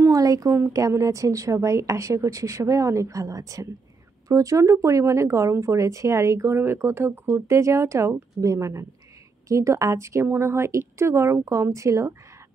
আসসালামু আলাইকুম, কেমন আছেন সবাই? আশা করছি সবাই অনেক ভালো আছেন। প্রচণ্ড পরিমাণে গরম পড়েছে আর এই গরমে কোথাও ঘুরতে যাওয়াটাও বেমানান। কিন্তু আজকে মনে হয় একটু গরম কম ছিল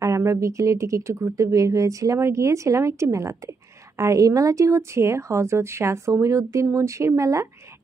আর আমরা বিকেলের দিকে একটু ঘুরতে বের হয়েছিলাম আর গিয়েছিলাম একটি মেলাতে। আর এই মেলাটি হচ্ছে হযরত শাহ সমীরউদ্দিন মুন্সির মেলা।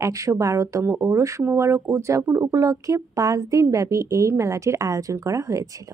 ১১২তম ওরস মোবারক উদযাপন উপলক্ষে ৫ দিন ব্যাপী এই মেলাটির আয়োজন করা হয়েছিল।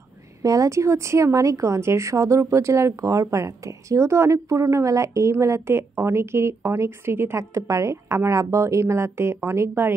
মেলাটি হচ্ছে মানিকগঞ্জের সদর উপজেলার গড়পাড়াতে। যেহেতু অনেক পুরনো মেলা, এই মেলাতে অনেকেরই অনেক স্মৃতি থাকতে পারে। আমার আব্বাও এই মেলাতে অনেকবার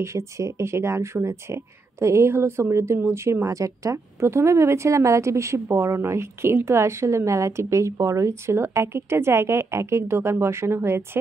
এসে গান শুনেছে। তো এই হলো সমীরউদ্দিন মুন্সির মাজারটা। প্রথমে ভেবেছিলাম মেলাটি বেশি বড় নয়, কিন্তু আসলে মেলাটি বেশ বড়ই ছিল। এক একটা জায়গায় এক এক দোকান বসানো হয়েছে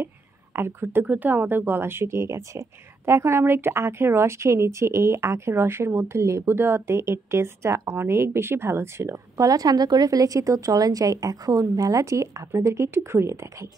আর ঘুরতে ঘুরতে আমাদের গলা শুকিয়ে গেছে। তো এখন আমরা একটু আখের রস খেয়ে নিচ্ছি। এই আখের রসের মধ্যে লেবু দেওয়াতে এর টেস্টটা অনেক বেশি ভালো ছিল। গলা ঠান্ডা করে ফেলেছি, তো চলেন যাই এখন মেলাটি আপনাদেরকে একটু ঘুরিয়ে দেখাই।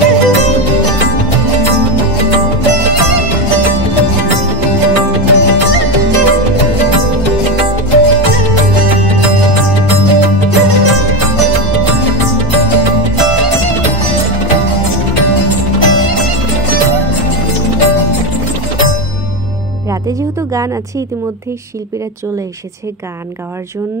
রাতে যেহেতু গান আছে, ইতিমধ্যেই শিল্পীরা চলে এসেছে গান গাওয়ার জন্য।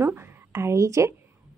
আর এই যে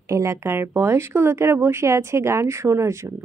এলাকার বয়স্ক লোকেরা বসে আছে গান শোনার জন্য।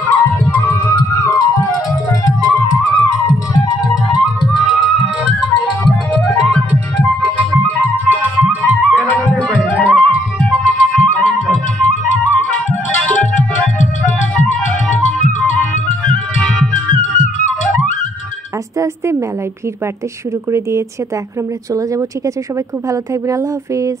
আস্তে আস্তে মেলায় ভিড় বাড়তে শুরু করে দিয়েছে। তো এখন আমরা চলে যাব। ঠিক আছে, সবাই খুব ভালো থাকবেন। আল্লাহ হাফিজ।